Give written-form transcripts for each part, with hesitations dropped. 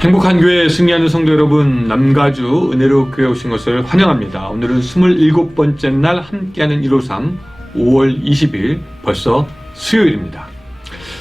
행복한 교회 승리하는 성도 여러분, 남가주 은혜로 교회 오신 것을 환영합니다. 오늘은 27번째 날 함께하는 153 5월 20일 벌써 수요일입니다.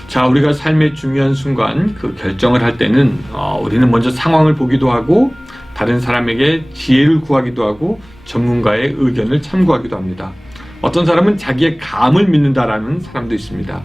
자, 우리가 삶의 중요한 순간 그 결정을 할 때는 우리는 먼저 상황을 보기도 하고 다른 사람에게 지혜를 구하기도 하고 전문가의 의견을 참고하기도 합니다. 어떤 사람은 자기의 감을 믿는다라는 사람도 있습니다.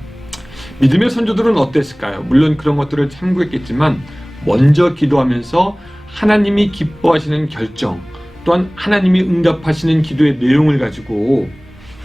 믿음의 선조들은 어땠을까요? 물론 그런 것들을 참고했겠지만 먼저 기도하면서 하나님이 기뻐하시는 결정, 또한 하나님이 응답하시는 기도의 내용을 가지고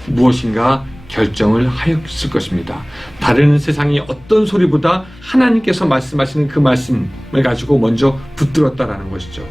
무엇인가 결정을 하였을 것입니다. 다른 세상의 어떤 소리보다 하나님께서 말씀하시는 그 말씀을 가지고 먼저 붙들었다라는 것이죠.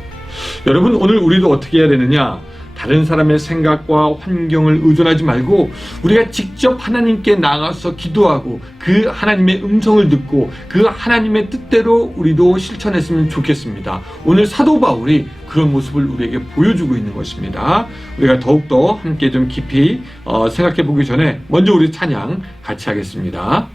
여러분, 오늘 우리도 어떻게 해야 되느냐? 다른 사람의 생각과 환경을 의존하지 말고 우리가 직접 하나님께 나가서 기도하고 그 하나님의 음성을 듣고 그 하나님의 뜻대로 우리도 실천했으면 좋겠습니다. 오늘 사도 바울이 그런 모습을 우리에게 보여주고 있는 것입니다. 우리가 더욱더 함께 좀 깊이 생각해 보기 전에 먼저 우리 찬양 같이 하겠습니다.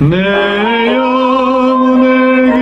내 영혼을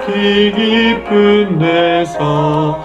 깊이 깊은 데서.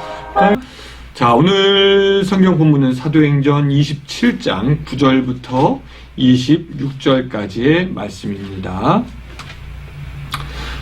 자, 오늘 성경 본문은 사도행전 27장 9절부터 26절까지의 말씀입니다.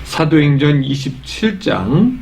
사도행전 27장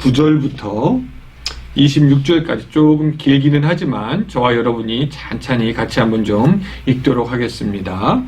9절부터 26절까지 조금 길기는 하지만 저와 여러분이 찬찬히 같이 한번 좀 읽도록 하겠습니다.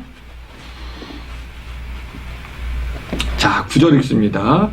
자, 9절 읽습니다.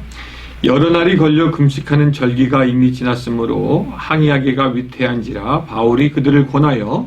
여러 날이 걸려 금식하는 절기가 이미 지났으므로 항의하기가 위태한지라 바울이 그들을 권하여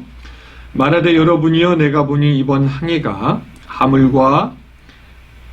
말하되 여러분이여 내가 보니 이번 항해가 하물과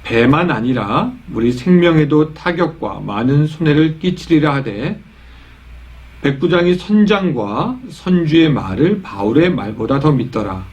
배만 아니라 우리 생명에도 타격과 많은 손해를 끼치리라 하되 백부장이 선장과 선주의 말을 바울의 말보다 더 믿더라.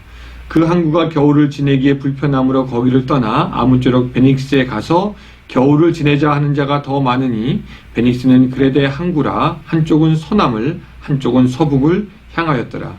그 항구가 겨울을 지내기에 불편함으로 거기를 떠나 아무쪼록 베닉스에 가서 겨울을 지내자 하는 자가 더 많으니 베닉스는 그레데 항구라 한쪽은 서남을 한쪽은 서북을 향하였더라.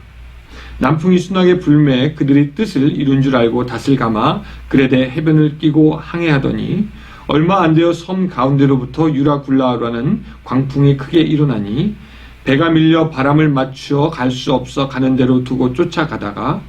남풍이 순하게 불매 그들이 뜻을 이룬 줄 알고 닷을 감아 그레데 해변을 끼고 항해하더니 얼마 안 되어 섬 가운데로부터 유라굴라라는 광풍이 크게 일어나니 배가 밀려 바람을 맞추어 갈 수 없어 가는 대로 두고 쫓아가다가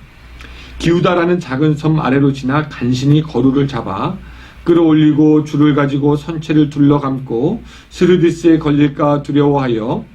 기우다라는 작은 섬 아래로 지나 간신히 거루를 잡아 끌어올리고 줄을 가지고 선체를 둘러감고 스르디스에 걸릴까 두려워하여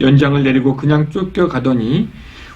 연장을 내리고 그냥 쫓겨가더니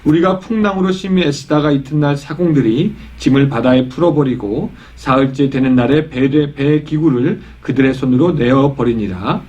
우리가 풍랑으로 심히 애쓰다가 이튿날 사공들이 짐을 바다에 풀어버리고 사흘째 되는 날에 배 기구를 그들의 손으로 내어버리니라.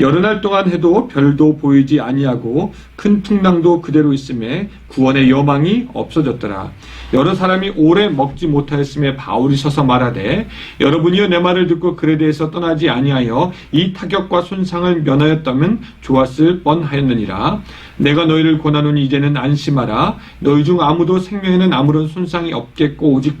여러 날 동안 해도 별도 보이지 아니하고 큰 풍랑도 그대로 있음에 구원의 여망이 없어졌더라. 여러 사람이 오래 먹지 못하였음에 바울이 서서 말하되 여러분이여 내 말을 듣고 그레데에서 떠나지 아니하여 이 타격과 손상을 면하였다면 좋았을 뻔하였느니라. 내가 너희를 권하노니 이제는 안심하라. 너희 중 아무도 생명에는 아무런 손상이 없겠고 오직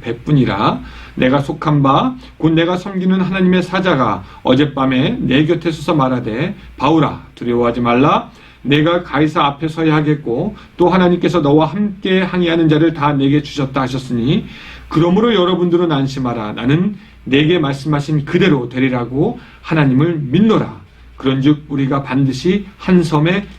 배뿐이라. 내가 속한 바 곧 내가 섬기는 하나님의 사자가 어젯밤에 내 곁에 서서 말하되 바울아 두려워하지 말라. 내가 가이사 앞에 서야 하겠고 또 하나님께서 너와 함께 항해하는 자를 다 내게 주셨다 하셨으니 그러므로 여러분들은 안심하라. 나는 내게 말씀하신 그대로 되리라고 하나님을 믿노라. 그런즉 우리가 반드시 한 섬에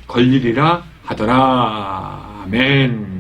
걸리리라 하더라. 아멘.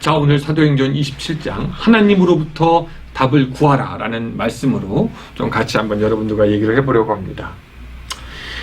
자, 오늘 사도행전 27장 하나님으로부터 답을 구하라 라는 말씀으로 좀 같이 한번 여러분들과 얘기를 해보려고 합니다.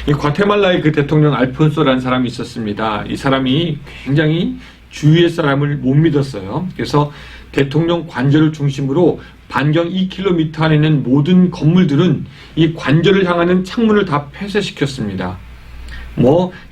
이 과테말라의 그 대통령 알폰소라는 사람이 있었습니다. 이 사람이 굉장히 주위의 사람을 못 믿었어요. 그래서 대통령 관저를 중심으로 반경 2km 안에 있는 모든 건물들은 이 관저를 향하는 창문을 다 폐쇄시켰습니다.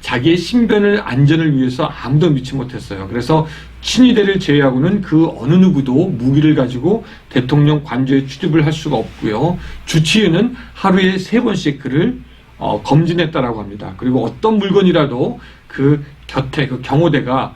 자기의 신변을 안전을 위해서 아무도 믿지 못했어요. 그래서 친위대를 제외하고는 그 어느 누구도 무기를 가지고 대통령 관저에 출입을 할 수가 없고요. 주치의는 하루에 3번씩 그를 검진했다라고 합니다. 그리고 어떤 물건이라도 그 곁에 그 경호대가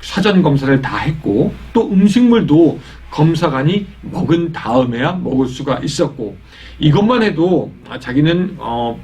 사전 검사를 다 했고, 또 음식물도 검사관이 먹은 다음에야 먹을 수가 있었고, 이것만 해도 자기는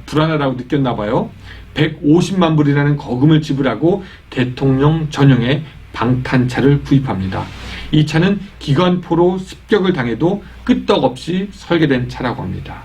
불안하다고 느꼈나 봐요. 150만 불이라는 거금을 지불하고 대통령 전용의 방탄차를 구입합니다. 이 차는 기관포로 습격을 당해도 끄떡없이 설계된 차라고 합니다.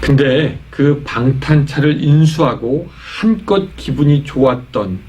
근데 그 방탄차를 인수하고 한껏 기분이 좋았던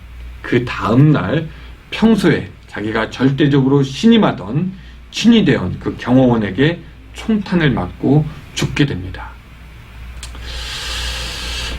그 다음날 평소에 자기가 절대적으로 신임하던 친위대원 그 경호원에게 총탄을 맞고 죽게 됩니다.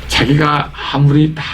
자기가 아무리 다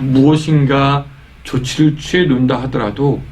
무엇인가 조치를 취해 놓는다 하더라도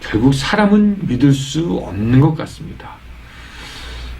결국 사람은 믿을 수 없는 것 같습니다.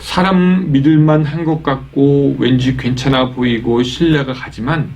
사람 믿을만 한 것 같고 왠지 괜찮아 보이고 신뢰가 가지만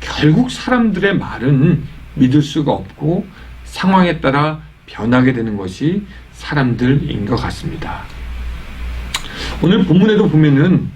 결국 사람들의 말은 믿을 수가 없고 상황에 따라 변하게 되는 것이 사람들인 것 같습니다. 오늘 본문에도 보면은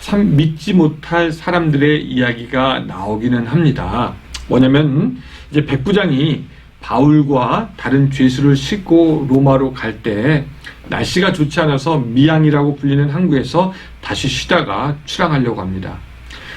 참 믿지 못할 사람들의 이야기가 나오기는 합니다. 뭐냐면 이제 백부장이 바울과 다른 죄수를 싣고 로마로 갈 때 날씨가 좋지 않아서 미양이라고 불리는 항구에서 다시 쉬다가 출항하려고 합니다.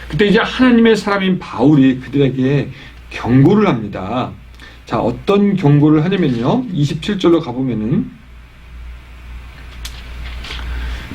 그때 이제 하나님의 사람인 바울이 그들에게 경고를 합니다. 자, 어떤 경고를 하냐면요. 27절로 가보면은,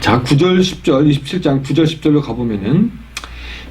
자, 9절, 10절, 27장 9절, 10절로 가보면은,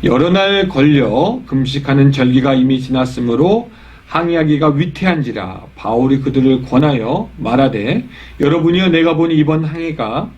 여러 날 걸려 금식하는 절기가 이미 지났으므로 항의하기가 위태한지라 바울이 그들을 권하여 말하되, 여러분이여 내가 보니 이번 항해가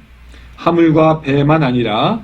하물과 배만 아니라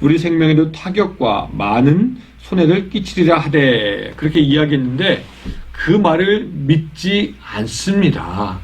우리 생명에도 타격과 많은 손해를 끼치리라 하되, 그렇게 이야기했는데 그 말을 믿지 않습니다.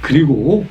그리고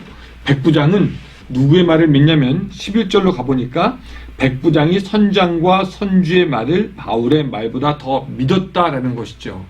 백부장은 누구의 말을 믿냐면 11절로 가보니까 백부장이 선장과 선주의 말을 바울의 말보다 더 믿었다라는 것이죠.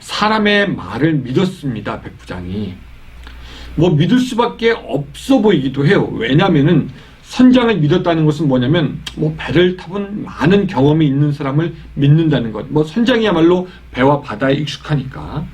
사람의 말을 믿었습니다. 백부장이. 뭐 믿을 수밖에 없어 보이기도 해요. 왜냐면은 선장을 믿었다는 것은 뭐냐면 뭐 배를 타본 많은 경험이 있는 사람을 믿는다는 것. 뭐 선장이야말로 배와 바다에 익숙하니까.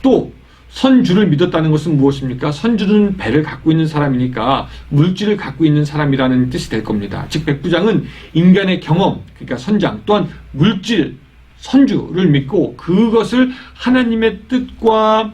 또 선주를 믿었다는 것은 무엇입니까? 선주는 배를 갖고 있는 사람이니까 물질을 갖고 있는 사람이라는 뜻이 될 겁니다. 즉 백부장은 인간의 경험, 그러니까 선장 또한 물질, 선주를 믿고 그것을 하나님의 뜻과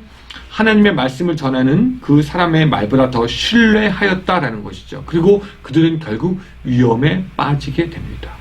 하나님의 말씀을 전하는 그 사람의 말보다 더 신뢰하였다라는 것이죠. 그리고 그들은 결국 위험에 빠지게 됩니다.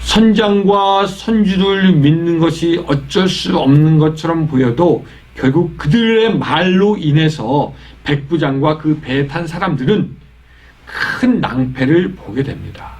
선장과 선주를 믿는 것이 어쩔 수 없는 것처럼 보여도 결국 그들의 말로 인해서 백부장과 그 배에 탄 사람들은 큰 낭패를 보게 됩니다.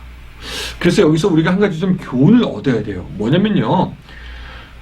그래서 여기서 우리가 한 가지 좀 교훈을 얻어야 돼요. 뭐냐면요,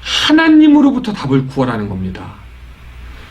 하나님으로부터 답을 구하라는 겁니다.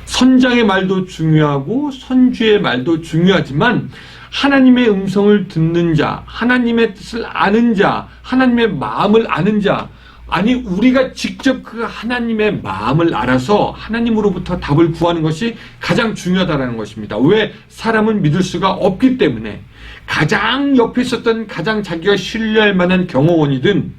선장의 말도 중요하고 선주의 말도 중요하지만 하나님의 음성을 듣는 자, 하나님의 뜻을 아는 자, 하나님의 마음을 아는 자, 아니 우리가 직접 그 하나님의 마음을 알아서 하나님으로부터 답을 구하는 것이 가장 중요하다는 것입니다. 왜? 사람은 믿을 수가 없기 때문에. 가장 옆에 있었던 가장 자기가 신뢰할 만한 경호원이든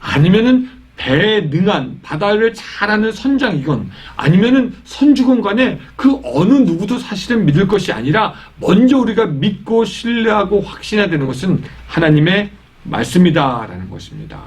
아니면은 배에 능한 바다를 잘 아는 선장이건 아니면은 선주건 간에 그 어느 누구도 사실은 믿을 것이 아니라 먼저 우리가 믿고 신뢰하고 확신해야 되는 것은 하나님의 말씀이다라는 것입니다.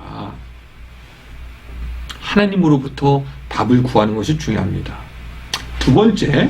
하나님으로부터 답을 구하는 것이 중요합니다. 두 번째,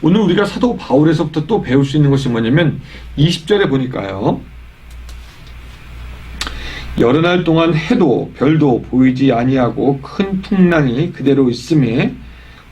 오늘 우리가 사도 바울에서부터 또 배울 수 있는 것이 뭐냐면 20절에 보니까요, 여러 날 동안 해도 별도 보이지 아니하고 큰 풍랑이 그대로 있음에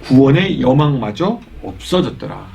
구원의 여망마저 없어졌더라.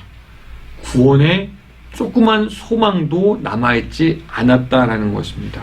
구원의 조그만 소망도 남아있지 않았다라는 것입니다.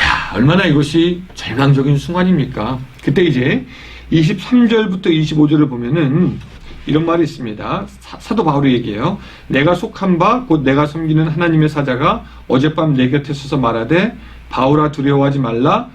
야, 얼마나 이것이 절망적인 순간입니까? 그때 이제 23절부터 25절을 보면은 이런 말이 있습니다. 사도 바울이 얘기해요. 내가 속한 바 곧 내가 섬기는 하나님의 사자가 어젯밤 내 곁에 서서 말하되 바울아 두려워하지 말라.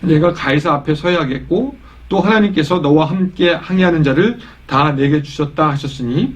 내가 가이사 앞에 서야겠고 또 하나님께서 너와 함께 항해하는 자를 다 내게 주셨다 하셨으니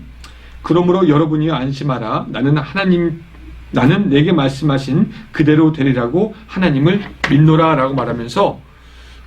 그러므로 여러분이 안심하라. 나는 내게 말씀하신 그대로 되리라고 하나님을 믿노라 라고 말하면서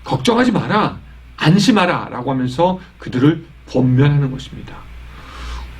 걱정하지 마라, 안심하라 라고 하면서 그들을 권면하는 것입니다.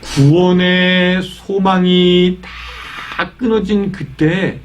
구원의 소망이 다 끊어진 그때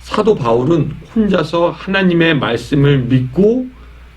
사도 바울은 혼자서 하나님의 말씀을 믿고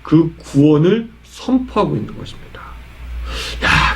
그 구원을 선포하고 있는 것입니다.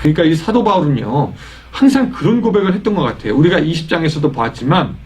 그러니까 이 사도 바울은요, 항상 그런 고백을 했던 것 같아요. 우리가 20장에서도 봤지만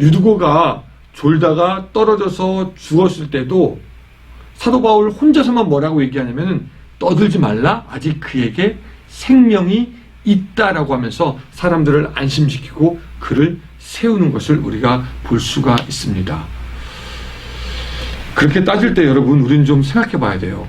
유두고가 졸다가 떨어져서 죽었을 때도 사도 바울 혼자서만 뭐라고 얘기하냐면은 떠들지 말라, 아직 그에게 생명이 있다라고 하면서 사람들을 안심시키고 그를 세우는 것을 우리가 볼 수가 있습니다. 그렇게 따질 때 여러분, 우리는 좀 생각해 봐야 돼요.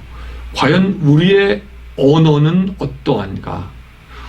과연 우리의 언어는 어떠한가?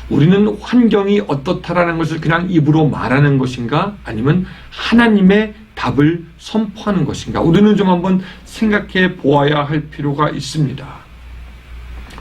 우리는 환경이 어떻다라는 것을 그냥 입으로 말하는 것인가? 아니면 하나님의 답을 선포하는 것인가? 우리는 좀 한번 생각해 보아야 할 필요가 있습니다.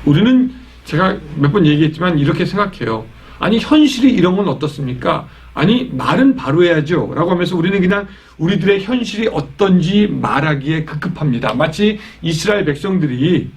우리는 제가 몇 번 얘기했지만 이렇게 생각해요. 아니, 현실이 이런 건 어떻습니까? 아니, 말은 바로 해야죠 라고 하면서 우리는 그냥 우리들의 현실이 어떤지 말하기에 급급합니다. 마치 이스라엘 백성들이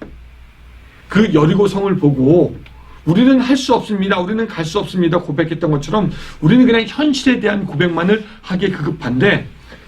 그 여리고성을 보고 우리는 할 수 없습니다, 우리는 갈 수 없습니다 고백했던 것처럼 우리는 그냥 현실에 대한 고백만을 하기에 급급한데,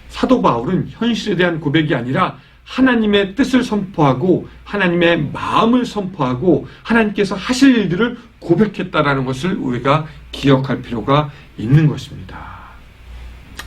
사도 바울은 현실에 대한 고백이 아니라 하나님의 뜻을 선포하고 하나님의 마음을 선포하고 하나님께서 하실 일들을 고백했다라는 것을 우리가 기억할 필요가 있는 것입니다.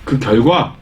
그 결과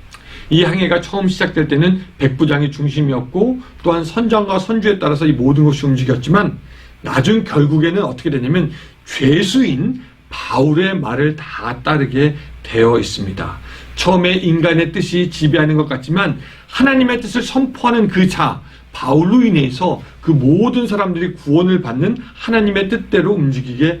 이 항해가 처음 시작될 때는 백부장이 중심이었고 또한 선장과 선주에 따라서 이 모든 것이 움직였지만 나중 결국에는 어떻게 되냐면 죄수인 바울의 말을 다 따르게 되어 있습니다. 처음에 인간의 뜻이 지배하는 것 같지만 하나님의 뜻을 선포하는 그 자 바울로 인해서 그 모든 사람들이 구원을 받는 하나님의 뜻대로 움직이게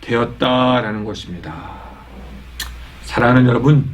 되었다라는 것입니다. 사랑하는 여러분,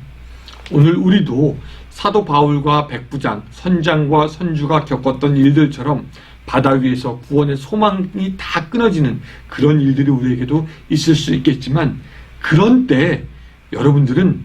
오늘 우리도 사도 바울과 백부장, 선장과 선주가 겪었던 일들처럼 바다 위에서 구원의 소망이 다 끊어지는 그런 일들이 우리에게도 있을 수 있겠지만, 그런 때 여러분들은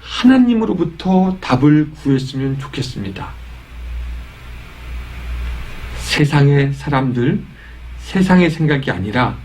하나님으로부터 답을 구했으면 좋겠습니다. 세상의 사람들, 세상의 생각이 아니라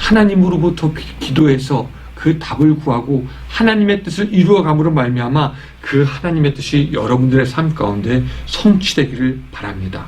하나님으로부터 기도해서 그 답을 구하고 하나님의 뜻을 이루어감으로 말미암아 그 하나님의 뜻이 여러분들의 삶 가운데 성취되기를 바랍니다.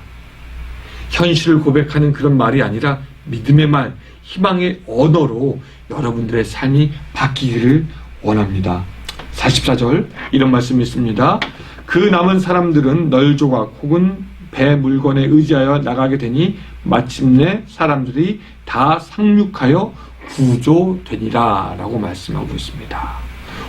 현실을 고백하는 그런 말이 아니라 믿음의 말, 희망의 언어로 여러분들의 삶이 바뀌기를 원합니다. 44절 이런 말씀이 있습니다. 그 남은 사람들은 널조각 혹은 배 물건에 의지하여 나가게 되니 마침내 사람들이 다 상륙하여 구조되니라 라고 말씀하고 있습니다.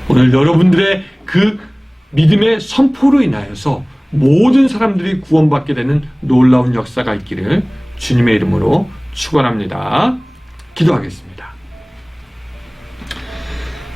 오늘 여러분들의 그 믿음의 선포로 인하여서 모든 사람들이 구원받게 되는 놀라운 역사가 있기를 주님의 이름으로 축원합니다. 기도하겠습니다.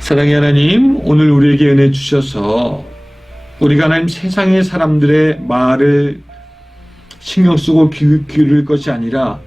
사랑의 하나님, 오늘 우리에게 은혜 주셔서 우리가 하나님 세상의 사람들의 말을 신경 쓰고 기울일 것이 아니라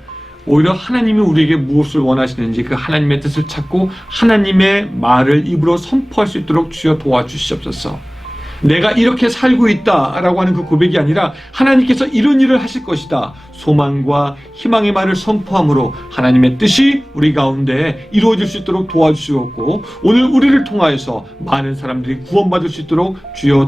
오히려 하나님이 우리에게 무엇을 원하시는지 그 하나님의 뜻을 찾고 하나님의 말을 입으로 선포할 수 있도록 주여 도와주시옵소서. 내가 이렇게 살고 있다라고 하는 그 고백이 아니라 하나님께서 이런 일을 하실 것이다, 소망과 희망의 말을 선포함으로 하나님의 뜻이 우리 가운데 이루어질 수 있도록 도와주시옵고, 오늘 우리를 통하여서 많은 사람들이 구원받을 수 있도록 주여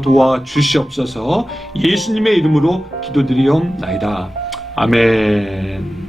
도와주시옵소서. 예수님의 이름으로 기도드리옵나이다. 아멘.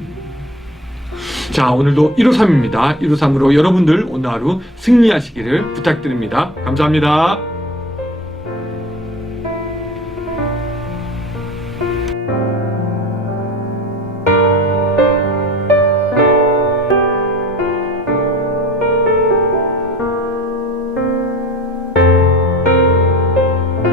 자, 오늘도 153입니다. 153으로 여러분들 오늘 하루 승리하시기를 부탁드립니다. 감사합니다.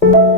네.